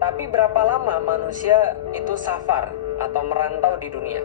Tapi berapa lama manusia itu safar atau merantau di dunia?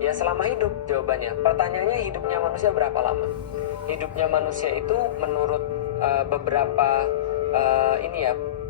Ya selama hidup jawabannya. Pertanyaannya hidupnya manusia berapa lama? Hidupnya manusia itu menurut beberapa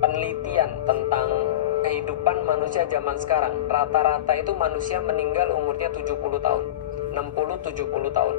penelitian tentang kehidupan manusia zaman sekarang. Rata-rata itu manusia meninggal umurnya 70 tahun, 60-70 tahun.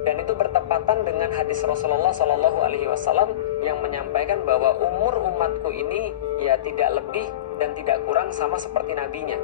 Dan itu bertepatan dengan hadis Rasulullah Shallallahu Alaihi Wasallam yang menyampaikan bahwa umur umatku ini ya tidak lebih dan tidak kurang sama seperti nabinya.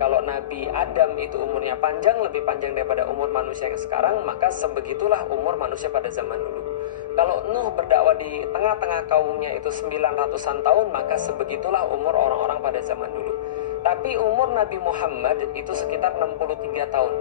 Kalau Nabi Adam itu umurnya panjang, lebih panjang daripada umur manusia yang sekarang, maka sebegitulah umur manusia pada zaman dulu. Kalau Nuh berdakwah di tengah-tengah kaumnya itu 900-an tahun, maka sebegitulah umur orang-orang pada zaman dulu. Tapi umur Nabi Muhammad itu sekitar 63 tahun.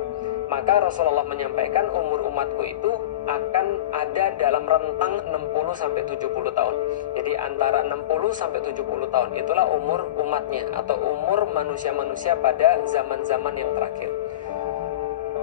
Maka Rasulullah menyampaikan umur umatku itu akan ada dalam rentang 60-70 tahun. Jadi antara 60-70 tahun itulah umur umatnya atau umur manusia-manusia pada zaman-zaman yang terakhir.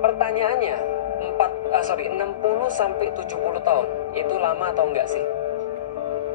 Pertanyaannya, 60-70 tahun itu lama atau enggak sih?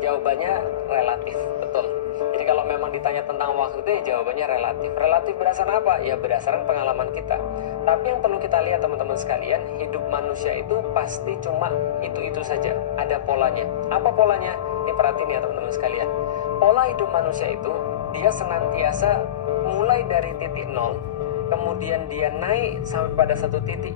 Jawabannya relatif, betul. Jadi kalau memang ditanya tentang waktu itu, ya jawabannya relatif. Relatif berdasarkan apa? Ya berdasarkan pengalaman kita. Tapi yang perlu kita lihat teman-teman sekalian, hidup manusia itu pasti cuma itu-itu saja. Ada polanya. Apa polanya? Ini perhatiin ya teman-teman sekalian. Pola hidup manusia itu, dia senantiasa mulai dari titik nol, kemudian dia naik sampai pada satu titik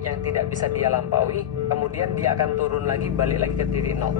yang tidak bisa dia lampaui, kemudian dia akan turun lagi, balik lagi ke titik nol.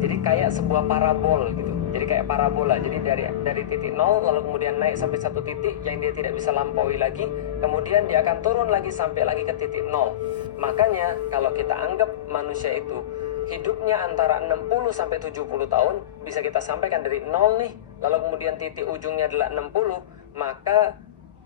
Jadi kayak sebuah parabol gitu. Jadi kayak parabola. Jadi dari titik nol lalu kemudian naik sampai satu titik yang dia tidak bisa lampaui lagi, kemudian dia akan turun lagi sampai lagi ke titik nol. Makanya kalau kita anggap manusia itu hidupnya antara 60-70 tahun, bisa kita sampaikan dari nol nih, lalu kemudian titik ujungnya adalah 60, maka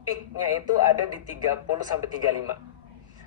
peaknya itu ada di 30-35.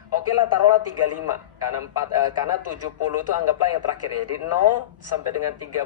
Oke lah, taruhlah 35 karena 70 itu anggaplah yang terakhir ya. Jadi 0 sampai dengan 35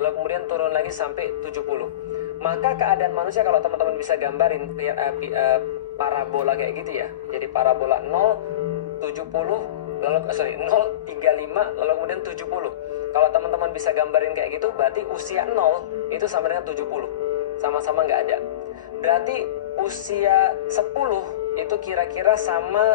lalu kemudian turun lagi sampai 70. Maka keadaan manusia kalau teman-teman bisa gambarin parabola kayak gitu ya. Jadi parabola 0 70 lalu 0 35 lalu kemudian 70. Kalau teman-teman bisa gambarin kayak gitu, berarti usia 0 itu sama dengan 70. Sama-sama nggak ada. Berarti usia 10 itu kira-kira sama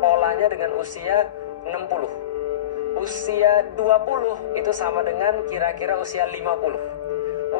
polanya dengan usia 60. Usia 20 itu sama dengan kira-kira usia 50.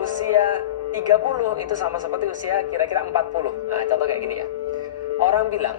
Usia 30 itu sama seperti usia kira-kira 40. Nah, contoh kayak gini ya. Orang bilang,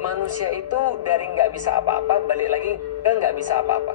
manusia itu dari nggak bisa apa-apa, balik lagi ke nggak bisa apa-apa.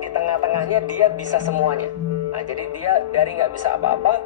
Di tengah-tengahnya dia bisa semuanya. Nah, jadi dia dari nggak bisa apa-apa,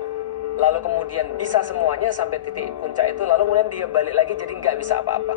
lalu kemudian bisa semuanya sampai titik puncak itu, lalu kemudian dia balik lagi jadi nggak bisa apa-apa.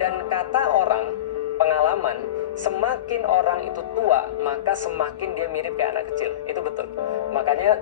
Dan kata orang, pengalaman, semakin orang itu tua, maka semakin dia mirip kayak anak kecil. Itu betul. Makanya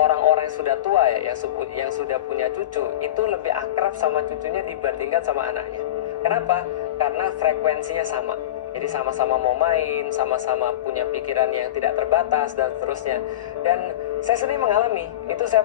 orang-orang yang sudah tua ya, yang sudah punya cucu, itu lebih akrab sama cucunya dibandingkan sama anaknya. Kenapa? Karena frekuensinya sama. Jadi sama-sama mau main, sama-sama punya pikiran yang tidak terbatas dan seterusnya. Dan Saya sendiri mengalami itu. Saya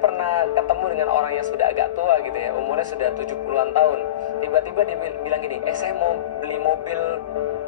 pernah ketemu dengan orang yang sudah agak tua gitu ya, umurnya sudah 70-an tahun. Tiba-tiba dia bilang gini, saya mau beli mobil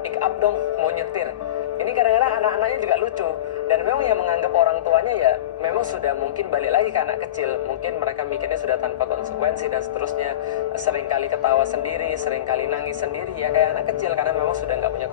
pick up dong, mau nyetir. Ini kadang-kadang anak-anaknya juga lucu, dan memang yang menganggap orang tuanya ya memang sudah mungkin balik lagi ke anak kecil. Mungkin mereka mikirnya sudah tanpa konsekuensi dan seterusnya, seringkali ketawa sendiri, seringkali nangis sendiri ya kayak anak kecil, karena memang sudah nggak punya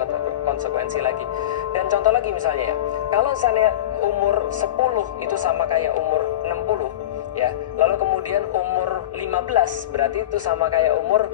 konsekuensi lagi. Dan contoh lagi misalnya ya, kalau saya umur 10 itu sama kayak umur 60 ya, lalu kemudian umur 15 berarti itu sama kayak umur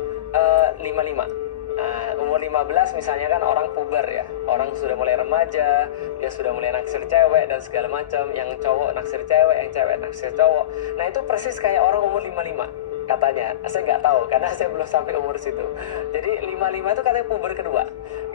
55. Nah, umur 15 misalnya kan orang puber ya, orang sudah mulai remaja, dia sudah mulai naksir cewek dan segala macam, yang cowok naksir cewek, yang cewek naksir cowok. Nah itu persis kayak orang umur 55 katanya. Saya nggak tahu karena saya belum sampai umur situ. Jadi 55 itu katanya puber kedua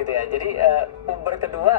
gitu ya. Jadi puber kedua,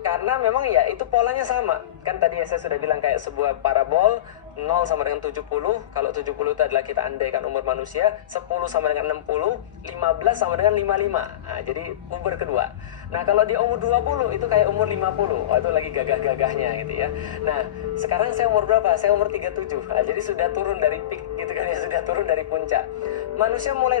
karena memang ya itu polanya sama. Kan tadi saya sudah bilang kayak sebuah parabol, 0 sama dengan 70. Kalau 70 itu adalah kita andaikan umur manusia, 10 sama dengan 60, 15 sama dengan 55. Nah, jadi puber kedua. Nah, kalau dia umur 20 itu kayak umur 50. Oh, itu lagi gagah-gagahnya gitu ya. Nah, sekarang saya umur berapa? Saya umur 37. Nah, jadi sudah turun dari peak gitu kan ya, sudah turun dari puncak. Manusia mulai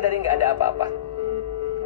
dari nggak ada apa-apa.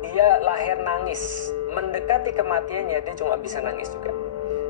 Dia lahir nangis, mendekati kematiannya dia cuma bisa nangis juga.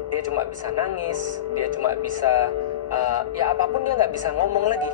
Dia cuma bisa nangis, dia cuma bisa ya apapun, dia nggak bisa ngomong lagi.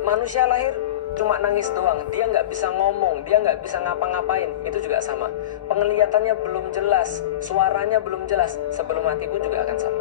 Manusia lahir cuma nangis doang, dia nggak bisa ngomong, dia nggak bisa ngapa-ngapain. Itu juga sama. Penglihatannya belum jelas, suaranya belum jelas, sebelum mati pun juga akan sama.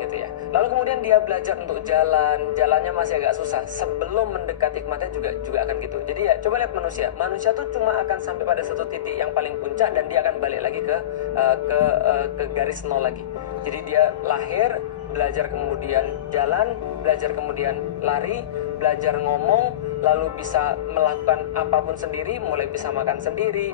Gitu ya. Lalu kemudian dia belajar untuk jalannya masih agak susah. Sebelum mendekati kematian juga akan gitu. Jadi ya coba lihat manusia tuh cuma akan sampai pada satu titik yang paling puncak, dan dia akan balik lagi ke garis nol lagi. Jadi dia lahir, belajar kemudian jalan, belajar kemudian lari, belajar ngomong, lalu bisa melakukan apapun sendiri, mulai bisa makan sendiri,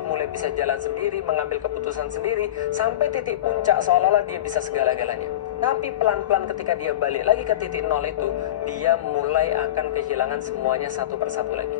mulai bisa jalan sendiri, mengambil keputusan sendiri, sampai titik puncak seolah-olah dia bisa segala-galanya. Tapi pelan-pelan ketika dia balik lagi ke titik nol itu, dia mulai akan kehilangan semuanya satu persatu lagi.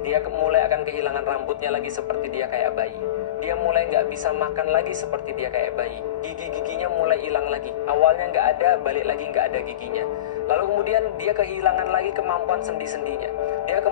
Dia mulai akan kehilangan rambutnya lagi seperti dia kayak bayi. Dia mulai nggak bisa makan lagi seperti dia kayak bayi. Gigi-giginya mulai hilang lagi. Awalnya nggak ada, balik lagi nggak ada giginya. Lalu kemudian dia kehilangan lagi kemampuan sendi-sendinya. Dia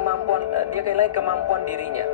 kehilangan kemampuan dirinya.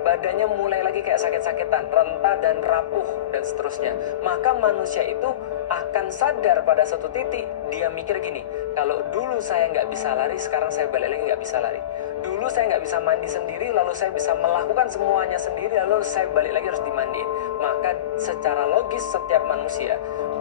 Badannya mulai lagi kayak sakit-sakitan, rentah dan rapuh dan seterusnya. Maka manusia itu akan sadar pada satu titik, dia mikir gini, kalau dulu saya nggak bisa lari, sekarang saya balik lagi nggak bisa lari. Dulu saya nggak bisa mandi sendiri, lalu saya bisa melakukan semuanya sendiri, lalu saya balik lagi harus dimandiin. Maka secara logis setiap manusia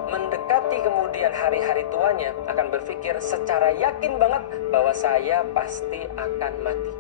mendekati kemudian hari-hari tuanya akan berpikir secara yakin banget bahwa saya pasti akan mati.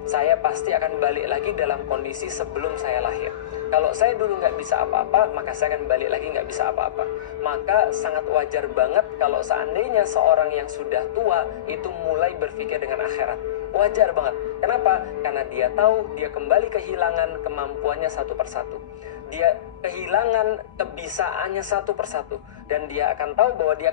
Saya pasti akan balik lagi dalam kondisi sebelum saya lahir. Kalau saya dulu nggak bisa apa-apa, maka saya akan balik lagi nggak bisa apa-apa. Maka sangat wajar banget kalau seandainya seorang yang sudah tua itu mulai berpikir dengan akhirat. Wajar banget. Kenapa? Karena dia tahu dia kembali kehilangan kemampuannya satu persatu. Dia kehilangan kebisaannya satu persatu. Dan dia akan tahu bahwa dia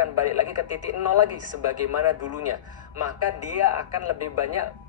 akan balik lagi ke titik nol lagi sebagaimana dulunya. Maka dia akan lebih banyak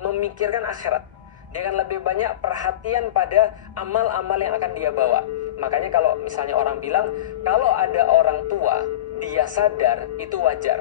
memikirkan akhirat. Dia akan lebih banyak perhatian pada amal-amal yang akan dia bawa. Makanya kalau misalnya orang bilang, kalau ada orang tua, dia sadar, itu wajar.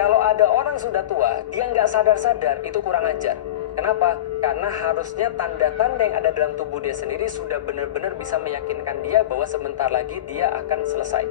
Kalau ada orang sudah tua, dia nggak sadar-sadar, itu kurang ajar. Kenapa? Karena harusnya tanda-tanda yang ada dalam tubuh dia sendiri sudah benar-benar bisa meyakinkan dia bahwa sebentar lagi dia akan selesai.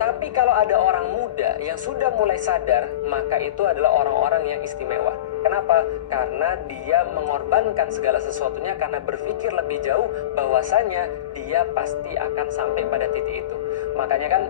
Tapi kalau ada orang muda yang sudah mulai sadar, maka itu adalah orang-orang yang istimewa. Kenapa? Karena dia mengorbankan segala sesuatunya karena berpikir lebih jauh bahwasanya dia pasti akan sampai pada titik itu. Makanya kan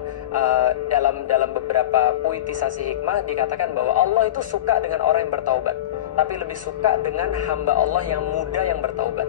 dalam beberapa puitisasi hikmah dikatakan bahwa Allah itu suka dengan orang yang bertaubat, tapi lebih suka dengan hamba Allah yang muda yang bertaubat.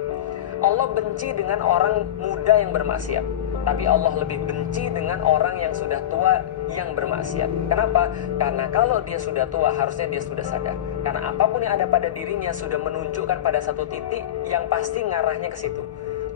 Allah benci dengan orang muda yang bermaksiat, tapi Allah lebih benci dengan orang yang sudah tua yang bermaksiat. Kenapa? Karena kalau dia sudah tua, harusnya dia sudah sadar. Karena apapun yang ada pada dirinya sudah menunjukkan pada satu titik yang pasti ngarahnya ke situ.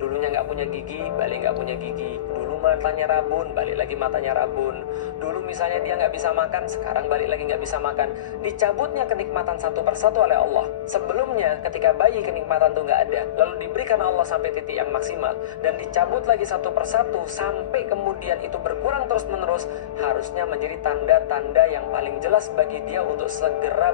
Dulunya nggak punya gigi, balik nggak punya gigi. Dulu dulu matanya rabun, balik lagi matanya rabun. Dulu misalnya dia nggak bisa makan, sekarang balik lagi nggak bisa makan. Dicabutnya kenikmatan satu persatu oleh Allah. Sebelumnya ketika bayi kenikmatan itu nggak ada, lalu diberikan Allah sampai titik yang maksimal, dan dicabut lagi satu persatu sampai kemudian itu berkurang terus menerus, harusnya menjadi tanda-tanda yang paling jelas bagi dia untuk segera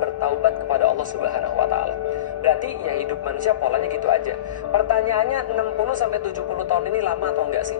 bertaubat kepada Allah Subhanahu wa Ta'ala. Berarti ya hidup manusia polanya gitu aja. Pertanyaannya, 60-70 tahun ini lama atau enggak sih?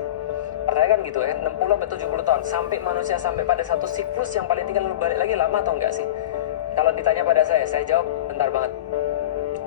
Pertanyaan kan gitu ya, 60-70 tahun sampai manusia sampai pada satu siklus yang paling tinggal lalu balik lagi, lama atau enggak sih? Kalau ditanya pada saya jawab bentar banget.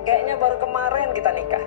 Kayaknya baru kemarin kita nikah.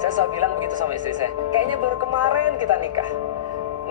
Saya selalu bilang begitu sama istri saya. Kayaknya baru kemarin kita nikah.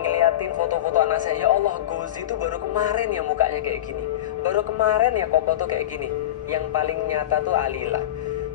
Ngeliatin foto-foto anak saya, ya Allah, Gozi itu baru kemarin ya mukanya kayak gini. Baru kemarin ya Koko tuh kayak gini. Yang paling nyata tuh Alila.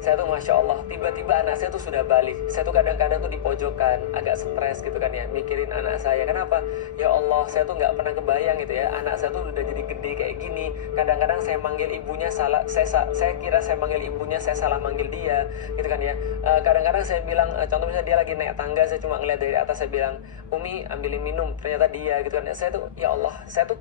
Saya tuh Masya Allah, tiba-tiba anak saya tuh sudah balik. Saya tuh kadang-kadang tuh di pojokan, agak stres gitu kan ya, mikirin anak saya. Kenapa? Ya Allah, saya tuh nggak pernah kebayang gitu ya, anak saya tuh udah jadi gede kayak gini. Kadang-kadang saya manggil ibunya salah, saya kira saya manggil ibunya, saya salah manggil dia gitu kan ya. Kadang-kadang saya bilang, contoh misalnya dia lagi naik tangga, saya cuma ngeliat dari atas, saya bilang, Umi ambilin minum, ternyata dia gitu kan ya. Saya tuh, ya Allah, saya tuh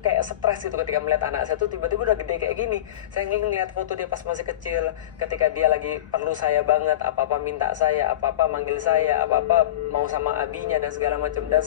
kayak stres gitu ketika melihat anak saya tuh tiba-tiba udah gede kayak gini. Saya ngeliat foto dia pas masih kecil, ketika dia lagi perlu saya banget, apa-apa minta saya, apa-apa manggil saya, apa-apa mau sama abinya dan segala macam. Dan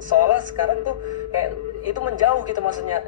seolah sekarang tuh kayak itu menjauh gitu, maksudnya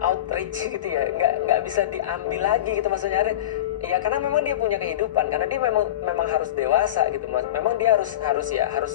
outreach gitu ya, nggak bisa diambil lagi gitu maksudnya. Ya karena memang dia punya kehidupan, karena dia memang harus dewasa gitu mas, memang dia harus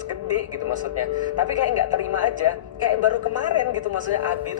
gede gitu maksudnya. Tapi kayak nggak terima aja, kayak baru kemarin gitu maksudnya. Abi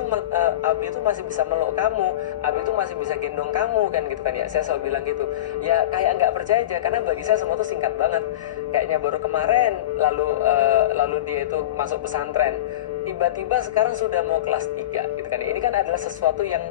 itu masih bisa meluk kamu, Abi itu masih bisa gendong kamu kan gitu kan ya. Saya selalu bilang gitu ya, kayak nggak percaya aja, karena bagi saya semua tuh singkat banget. Kayaknya baru kemarin lalu dia itu masuk pesantren, tiba-tiba sekarang sudah mau kelas 3 gitu kan. Ini kan adalah sesuatu yang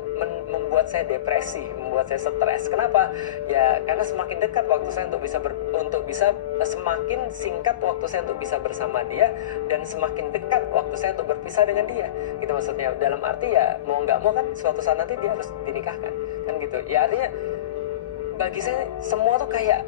membuat saya depresi, membuat saya stres. Kenapa? Ya karena semakin dekat waktu saya untuk bisa semakin singkat waktu saya untuk bisa bersama dia, dan semakin dekat waktu saya untuk berpisah dengan dia. Gitu maksudnya. Dalam arti ya mau nggak mau kan suatu saat nanti dia harus dinikahkan kan gitu. Ya artinya bagi saya semua tuh kayak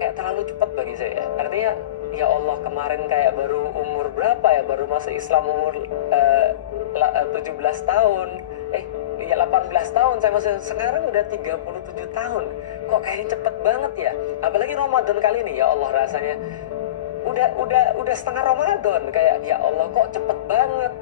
terlalu cepat bagi saya. Artinya ya Allah, kemarin kayak baru umur berapa ya, baru masuk Islam umur 17 tahun, ya 18 tahun saya masih, sekarang udah 37 tahun. Kok kayaknya cepet banget ya. Apalagi Ramadan kali ini, ya Allah, rasanya udah setengah Ramadan, kayak ya Allah kok cepet banget.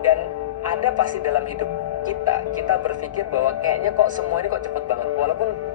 Dan ada pasti dalam hidup kita berpikir bahwa kayaknya kok semua ini kok cepet banget,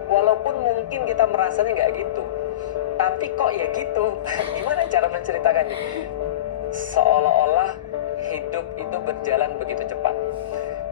walaupun mungkin kita merasanya nggak gitu, tapi kok ya gitu. Gimana cara menceritakannya? Seolah-olah hidup itu berjalan begitu cepat.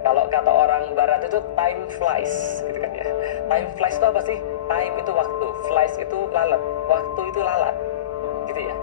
Kalau kata orang barat itu time flies gitu kan ya. Time flies itu apa sih? Time itu waktu, flies itu lalat, waktu itu lalat gitu ya.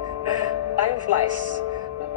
Time flies,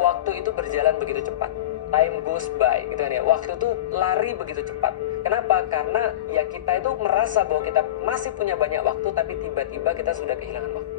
waktu itu berjalan begitu cepat. Time goes by gitu kan ya. Waktu itu lari begitu cepat. Kenapa? Karena ya kita itu merasa bahwa kita masih punya banyak waktu, tapi tiba-tiba kita sudah kehilangan waktu.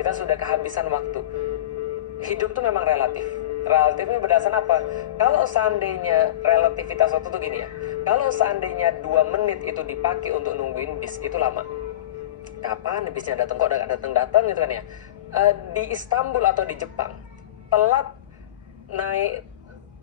Kita sudah kehabisan waktu. Hidup itu memang relatif. Relatifnya berdasarkan apa? Kalau seandainya relativitas waktu itu gini ya. Kalau seandainya 2 menit itu dipakai untuk nungguin bis, itu lama. Kapan bisnya datang? Kok udah gak datang-datang gitu kan ya. Di Istanbul atau di Jepang, telat naik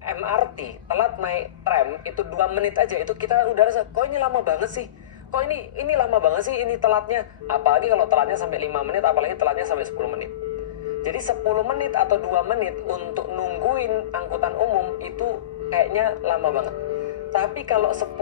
MRT, telat naik tram itu 2 menit aja, itu kita udah rasa kok ini lama banget sih, kok ini lama banget sih ini telatnya. Apalagi kalau telatnya sampai 5 menit, apalagi telatnya sampai 10 menit. Jadi 10 menit atau 2 menit untuk nungguin angkutan umum itu kayaknya lama banget. Tapi kalau 10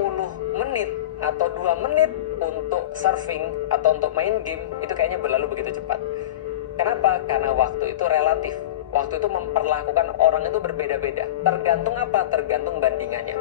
menit atau 2 menit untuk surfing atau untuk main game, itu kayaknya berlalu begitu cepat. Kenapa? Karena waktu itu relatif. Waktu itu memperlakukan orang itu berbeda-beda. Tergantung apa? Tergantung bandingannya.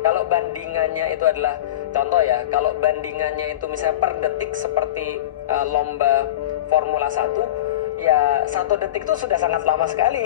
Kalau bandingannya itu adalah, contoh ya, kalau bandingannya itu misalnya per detik seperti lomba Formula 1, ya 1 detik itu sudah sangat lama sekali.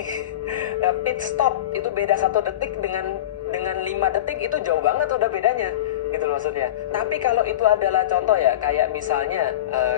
Pit stop itu beda 1 detik dengan 5 detik, itu jauh banget udah bedanya. Gitu maksudnya. Tapi kalau itu adalah contoh ya, kayak misalnya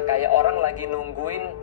kayak orang lagi nungguin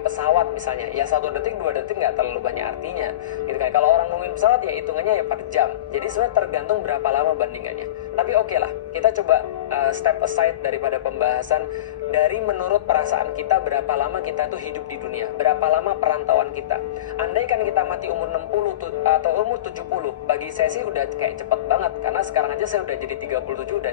pesawat misalnya, ya 1 detik 2 detik nggak terlalu banyak artinya gitu kan. Kalau orang nungguin pesawat ya hitungannya ya per jam. Jadi sebenarnya tergantung berapa lama bandingannya. Tapi oke lah, kita coba step aside daripada pembahasan dari menurut perasaan kita berapa lama kita itu hidup di dunia, berapa lama perantauan kita. Andaikan kita mati umur 60 atau umur 70, bagi saya sih udah kayak cepet banget, karena sekarang aja saya udah jadi 37, udah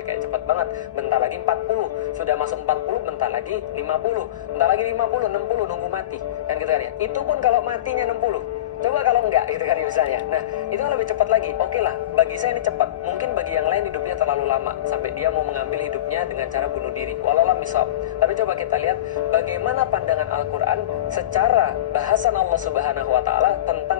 kayak cepet banget. Bentar lagi 40, sudah masuk 40, bentar lagi 50, bentar lagi 50, 60, nunggu mati kan gitu kan ya. Itu pun kalau matinya 60, coba kalau enggak gitu kan misalnya. Nah itu kan lebih cepat lagi. Oke lah, bagi saya ini cepat. Mungkin bagi yang lain hidupnya terlalu lama sampai dia mau mengambil hidupnya dengan cara bunuh diri. Walaupun misal. Tapi coba kita lihat bagaimana pandangan Al-Quran secara bahasan Allah Subhanahu Wa Taala tentang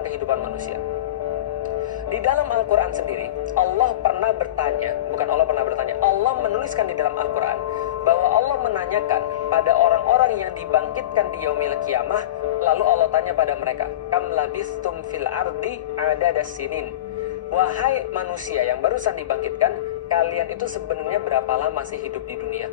kehidupan manusia. Di dalam Al-Quran sendiri, Allah pernah bertanya, bukan Allah pernah bertanya, Allah menuliskan di dalam Al-Quran bahwa Allah menanyakan pada orang-orang yang dibangkitkan di yaumil qiyamah, lalu Allah tanya pada mereka, kam labistum fil ardi adada sinin. Wahai manusia yang barusan dibangkitkan, kalian itu sebenarnya berapa lama sih hidup di dunia?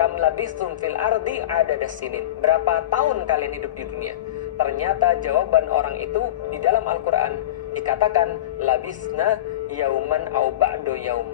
Kam labistum fil ardi adada sinin. Berapa tahun kalian hidup di dunia? Ternyata jawaban orang itu di dalam Al-Quran dikatakan labisna yauman au ba'du yaum.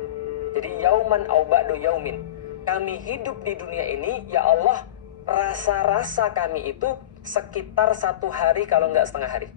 Jadi yauman au ba'du yaumin. Kami hidup di dunia ini, ya Allah, rasa-rasa kami itu sekitar 1 hari kalau nggak setengah hari.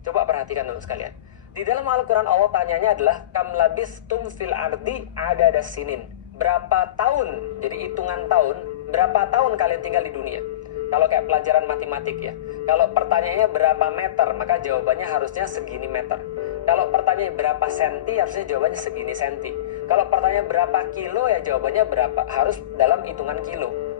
Coba perhatikan dulu sekalian. Di dalam Al-Quran Allah tanyanya adalah kam labistum fil ardi adada sinin. Berapa tahun, jadi hitungan tahun, berapa tahun kalian tinggal di dunia? Kalau kayak pelajaran matematik ya. Kalau pertanyaannya berapa meter, maka jawabannya harusnya segini meter. Kalau pertanyaannya berapa senti, harusnya jawabannya segini senti. Kalau pertanyaan berapa kilo, ya jawabannya berapa, harus dalam hitungan kilo.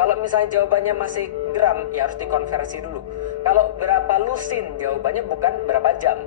Kalau misalnya jawabannya masih gram, ya harus dikonversi dulu. Kalau berapa lusin, jawabannya bukan berapa jam.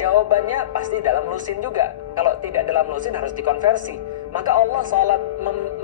Jawabannya pasti dalam lusin juga. Kalau tidak dalam lusin harus dikonversi. Maka Allah seolah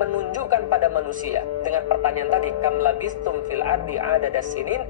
menunjukkan pada manusia dengan pertanyaan tadi, kam labistum fil ardi adada sinin,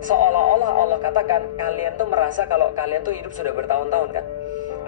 seolah-olah Allah katakan kalian tuh merasa kalau kalian tuh hidup sudah bertahun-tahun kan.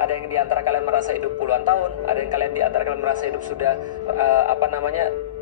Ada yang di antara kalian merasa hidup puluhan tahun, ada yang kalian di antara kalian merasa hidup sudah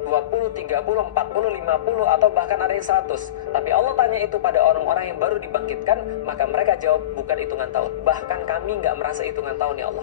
20, 30, 40, 50 atau bahkan ada yang 100. Tapi Allah tanya itu pada orang-orang yang baru dibangkitkan, maka mereka jawab bukan hitungan tahun. Bahkan kami nggak merasa hitungan tahun ya Allah.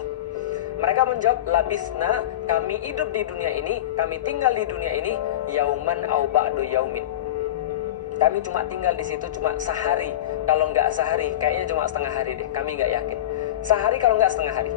Mereka menjawab labisna, kami hidup di dunia ini, kami tinggal di dunia ini yauman au ba'du yaumin. Kami cuma tinggal di situ cuma sehari. Kalau nggak sehari, kayaknya cuma setengah hari deh. Kami nggak yakin. Sehari kalau nggak setengah hari.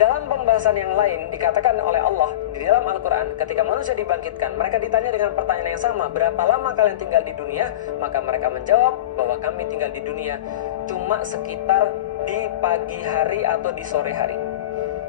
Dalam pembahasan yang lain dikatakan oleh Allah di dalam Al-Quran, ketika manusia dibangkitkan, mereka ditanya dengan pertanyaan yang sama, berapa lama kalian tinggal di dunia? Maka mereka menjawab bahwa kami tinggal di dunia cuma sekitar di pagi hari atau di sore hari.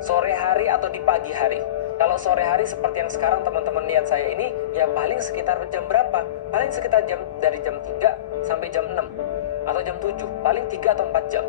Sore hari atau di pagi hari. Kalau sore hari seperti yang sekarang teman-teman lihat saya ini, ya paling sekitar jam berapa? Paling sekitar dari jam 3 sampai jam 6 atau jam 7, paling 3 atau 4 jam.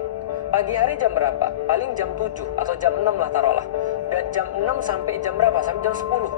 Pagi hari jam berapa? Paling jam 7 atau jam 6 lah taruhlah. Dan jam 6 sampai jam berapa? Sampai jam 10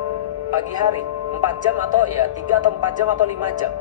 pagi hari. 4 jam atau ya 3 atau 4 jam atau 5 jam.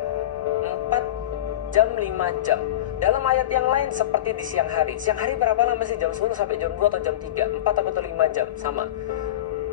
4 jam 5 jam. Dalam ayat yang lain seperti di siang hari. Siang hari berapa lama sih? Jam 10 sampai jam 2 atau jam 3? 4 atau 5 jam? Sama.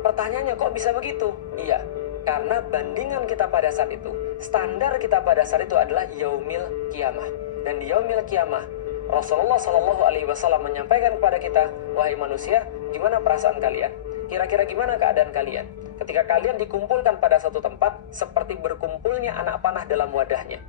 Pertanyaannya kok bisa begitu? Iya, karena bandingan kita pada saat itu, standar kita pada saat itu adalah yaumil qiyamah. Dan di yaumil qiyamah, Rasulullah Shallallahu Alaihi Wasallam menyampaikan kepada kita, wahai manusia, gimana perasaan kalian? Kira-kira gimana keadaan kalian? Ketika kalian dikumpulkan pada satu tempat, seperti berkumpulnya anak panah dalam wadahnya.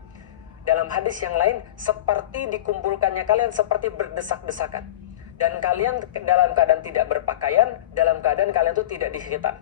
Dalam hadis yang lain, seperti dikumpulkannya kalian seperti berdesak-desakan. Dan kalian dalam keadaan tidak berpakaian, dalam keadaan kalian itu tidak dihitan.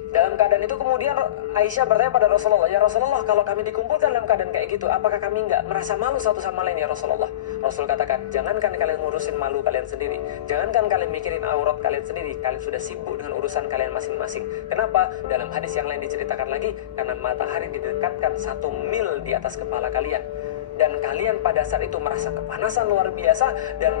Dalam keadaan itu kemudian Aisyah bertanya pada Rasulullah, ya Rasulullah, kalau kami dikumpulkan dalam keadaan kayak gitu, apakah kami nggak merasa malu satu sama lain ya Rasulullah? Rasul katakan, jangankan kalian ngurusin malu kalian sendiri, jangankan kalian mikirin aurat kalian sendiri, kalian sudah sibuk dengan urusan kalian masing-masing. Kenapa? Dalam hadis yang lain diceritakan lagi, karena matahari didekatkan 1 mil di atas kepala kalian. Dan kalian pada saat itu merasa kepanasan luar biasa, dan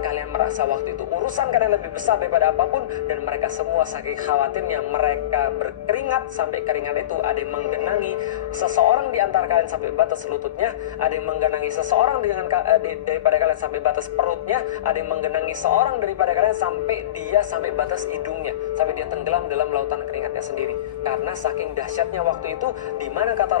kalian merasa waktu itu urusan kalian lebih besar daripada apapun, dan mereka semua saking khawatirnya mereka berkeringat sampai keringat itu ada yang menggenangi seseorang di antara kalian sampai batas lututnya, ada yang menggenangi seseorang daripada kalian sampai batas perutnya, ada yang menggenangi seorang daripada kalian sampai batas hidungnya, sampai dia tenggelam dalam lautan keringatnya sendiri. Karena saking dahsyatnya waktu itu, di mana kata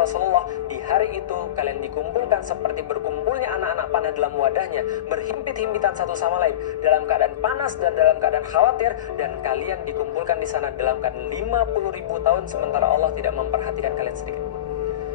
Rasulullah, di hari itu kalian dikumpulkan seperti berkumpulnya anak-anak panah dalam wadahnya, berhimpit-himpitan satu sama lain, dalam keadaan panas dan dalam keadaan khawatir, dan kalian dikumpulkan di sana dalam keadaan 50.000 tahun, sementara Allah tidak memperhatikan kalian sedikit pun.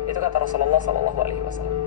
Itu kata Rasulullah SAW.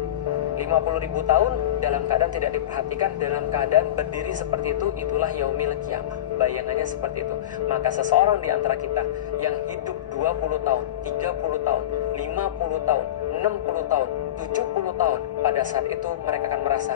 50.000 tahun dalam keadaan tidak diperhatikan, dalam keadaan berdiri seperti itu, itulah yaumil qiyamah. Bayangannya seperti itu. Maka seseorang di antara kita yang hidup 20 tahun, 30 tahun, 50 tahun, 60 tahun, 70 tahun, pada saat itu mereka akan merasa,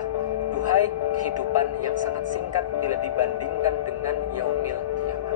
duhai kehidupan yang sangat singkat bila dibandingkan dengan yaumil qiyamah.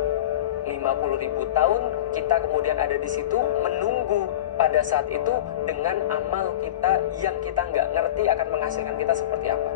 50.000 tahun kita kemudian ada di situ menunggu pada saat itu dengan amal kita yang kita nggak ngerti akan menghasilkan kita seperti apa.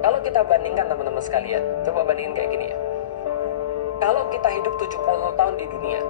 Kalau kita bandingkan teman-teman sekalian, coba bandingin kayak gini ya. Kalau kita hidup 70 tahun di dunia,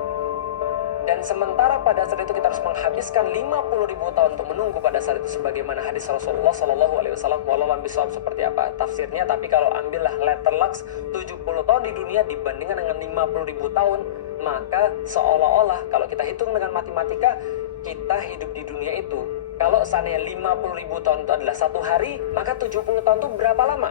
dan sementara pada saat itu kita harus menghabiskan 50.000 tahun untuk menunggu pada saat itu, sebagaimana hadis Rasulullah SAW, walau bisawab seperti apa tafsirnya, tapi kalau ambillah letter lux 70 tahun di dunia dibandingkan dengan 50.000 tahun, maka seolah-olah kalau kita hitung dengan matematika, kita hidup di dunia itu, kalau seandainya 50.000 tahun itu adalah satu hari, maka 70 tahun itu berapa lama?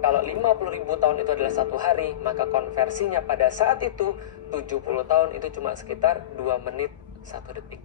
Kalau 50.000 tahun itu adalah satu hari, maka konversinya pada saat itu 70 tahun itu cuma sekitar 2 menit 1 detik.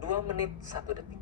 2 menit 1 detik.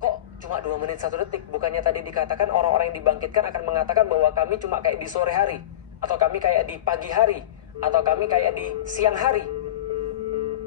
Kok cuma 2 menit 1 detik? Bukannya tadi dikatakan orang-orang yang dibangkitkan akan mengatakan bahwa kami cuma kayak di sore hari, atau kami kayak di pagi hari, atau kami kayak di siang hari.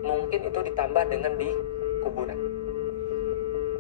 Mungkin itu ditambah dengan di kuburan.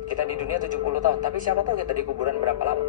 Kita di dunia 70 tahun, tapi siapa tahu kita di kuburan berapa lama?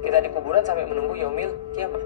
Kita di kuburan sampai menunggu yaumil qiyamah,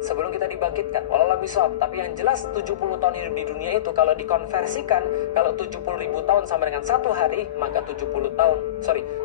sebelum kita dibangkitkan. Walau bisawab, tapi yang jelas 70 tahun hidup di dunia itu kalau dikonversikan, kalau 70.000 tahun sama dengan satu hari, maka 70 tahun,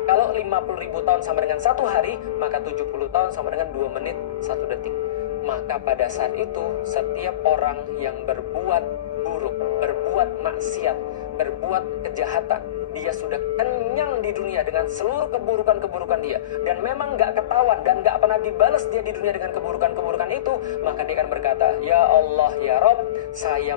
kalau 50.000 tahun sama dengan satu hari, maka 70 tahun sama dengan 2 menit 1 detik. Maka pada saat itu, setiap orang yang berbuat buruk, berbuat maksiat, berbuat kejahatan, dia sudah kenyang di dunia dengan seluruh keburukan-keburukan dia, dan memang gak ketahuan dan gak pernah dibalas dia di dunia dengan keburukan-keburukan itu, maka dia akan berkata, ya Allah, ya Rob, saya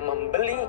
membeli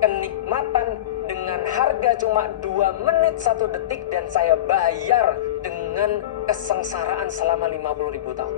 kenikmatan dengan harga cuma 2 menit 1 detik, dan saya bayar dengan kesengsaraan selama 50.000 tahun.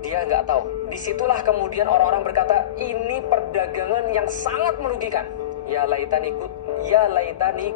Dia nggak tahu. Disitulah kemudian orang-orang berkata, ini perdagangan yang sangat merugikan. Ya laitani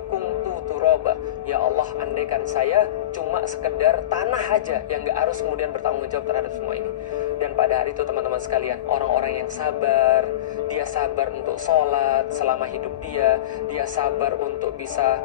kuntu turaba. Ya Allah, andaikan saya cuma sekedar tanah aja yang nggak harus kemudian bertanggung jawab terhadap semua ini. Dan pada hari itu teman-teman sekalian, orang-orang yang sabar, dia sabar untuk sholat selama hidup dia sabar untuk bisa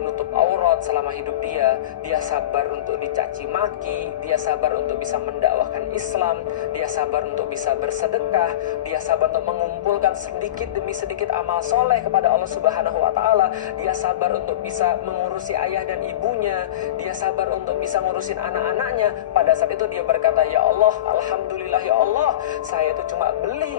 nutup aurat selama hidup dia sabar untuk dicaci maki, dia sabar untuk bisa mendakwahkan Islam, dia sabar untuk bisa bersedekah, dia sabar untuk mengumpulkan sedikit demi sedikit amal soleh kepada Allah Subhanahu wa Ta'ala, dia sabar untuk bisa mengurusi ayah dan ibunya, dia sabar untuk bisa ngurusin anak-anaknya. Pada saat itu dia berkata, ya Allah, alhamdulillah ya Allah, saya itu cuma beli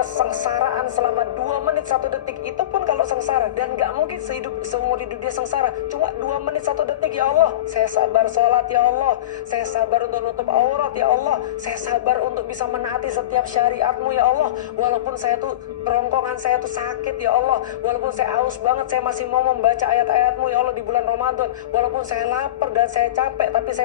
kesengsaraan selama 2 menit 1 detik. Itu pun kalau sengsara, dan gak mungkin seumur hidup dia sengsara, cuma 2 menit 1 detik. Ya Allah, saya sabar sholat ya Allah, saya sabar untuk nutup aurat ya Allah, saya sabar untuk bisa menaati setiap syariatmu ya Allah, walaupun saya tuh kerongkongan saya tuh sakit ya Allah, walaupun saya haus banget, saya masih mau membaca ayat-ayatmu ya Allah di bulan Ramadan, walaupun saya lapar dan saya capek, tapi saya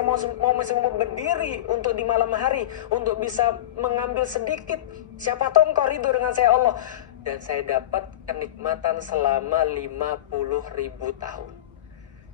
masih mau berdiri untuk di malam hari untuk bisa mengambil sedikit. Siapa tahu engkau ridho dengan saya Allah. Dan saya dapat kenikmatan selama 50.000 tahun.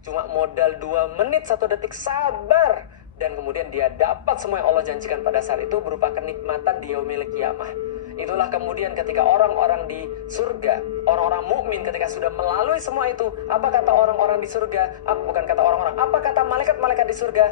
Cuma modal 2 menit 1 detik sabar, dan kemudian dia dapat semua yang Allah janjikan pada saat itu berupa kenikmatan di yaumil qiyamah. Itulah kemudian ketika orang-orang di surga, orang-orang mukmin ketika sudah melalui semua itu, apa kata orang-orang di surga? Bukan kata orang-orang, apa kata malaikat-malaikat di surga?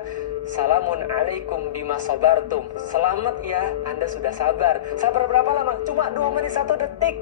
Salamun alaikum bima sabartum. Selamat ya, Anda sudah sabar. Sabar berapa lama? Cuma 2 menit 1 detik.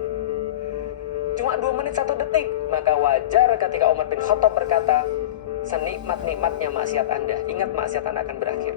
Cuma 2 menit 1 detik. Maka wajar ketika Umar bin Khattab berkata, senikmat-nikmatnya maksiat Anda, ingat maksiat Anda akan berakhir.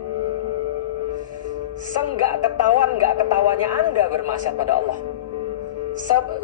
Senggak ketawanya Anda bermaksiat pada Allah,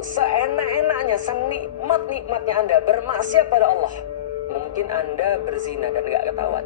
seenak-enaknya, senikmat-nikmatnya Anda bermaksiat pada Allah. Mungkin Anda berzina dan gak ketahuan.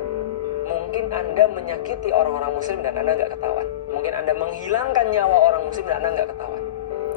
Mungkin Anda menyakiti orang-orang muslim dan Anda gak ketahuan. Mungkin Anda menghilangkan nyawa orang muslim dan Anda gak ketahuan.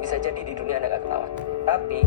Bisa jadi di dunia Anda gak ketahuan. Tapi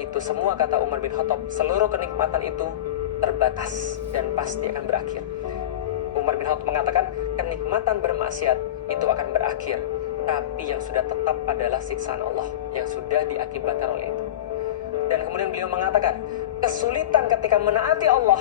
itu semua, kata Umar bin Khattab, seluruh kenikmatan itu terbatas dan pasti akan berakhir. Umar bin Khattab mengatakan, kenikmatan bermaksiat itu akan berakhir, tapi yang sudah tetap adalah siksaan Allah yang sudah diakibatkan oleh itu. Dan kemudian beliau mengatakan, kesulitan ketika menaati Allah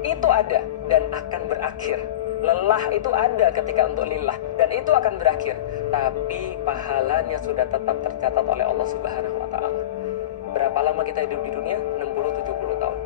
itu ada dan akan berakhir. Lelah itu ada ketika untuk lillah dan itu akan berakhir. Tapi pahalanya sudah tetap tercatat oleh Allah Subhanahu wa taala. Berapa lama kita hidup di dunia? 60-70 tahun.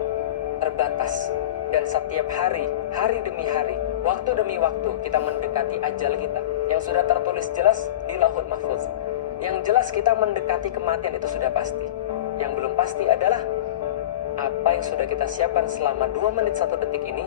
Terbatas. Dan setiap hari, hari demi hari, waktu demi waktu kita mendekati ajal kita yang sudah tertulis jelas di Lauhul Mahfuz. Yang jelas kita mendekati kematian itu sudah pasti. Yang belum pasti adalah apa yang sudah kita siapkan selama 2 menit 1 detik ini,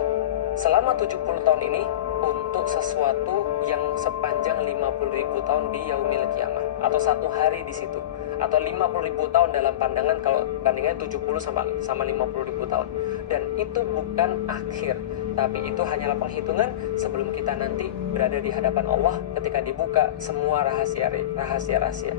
selama 70 tahun ini, untuk sesuatu yang sepanjang 50.000 tahun di yaumil qiyamah, atau 1 hari di situ, atau 50.000 tahun dalam pandangan kalau bandingannya 70 sama 50.000 tahun. Dan itu bukan akhir, tapi itu hanyalah penghitungan sebelum kita nanti berada di hadapan Allah ketika dibuka semua rahasia-rahasia.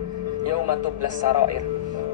Yauma tublas sarair,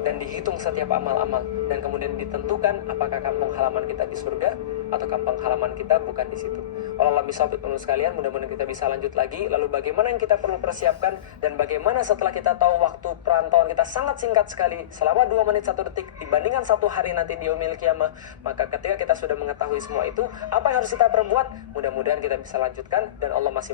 dan dihitung setiap amal-amal, dan kemudian ditentukan apakah kampung halaman kita di surga atau kampung halaman kita bukan di situ. Allah bisa sekalian, mudah-mudahan kita bisa lanjut lagi. Lalu bagaimana yang kita perlu persiapkan, dan bagaimana setelah kita tahu waktu perantauan kita sangat singkat sekali, selama 2 menit 1 detik dibandingkan 1 hari nanti di yaumil qiyamah. Maka ketika kita sudah mengetahui semua itu, apa yang harus kita perbuat? Mudah-mudahan kita bisa lanjutkan, dan Allah masih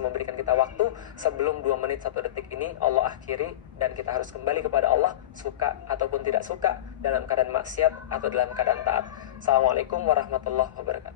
memberikan kita waktu sebelum 2 menit 1 detik ini Allah akhiri, dan kita harus kembali kepada Allah, suka ataupun tidak suka, dalam keadaan maksiat atau dalam keadaan taat. Assalamualaikum warahmatullahi wabarakatuh.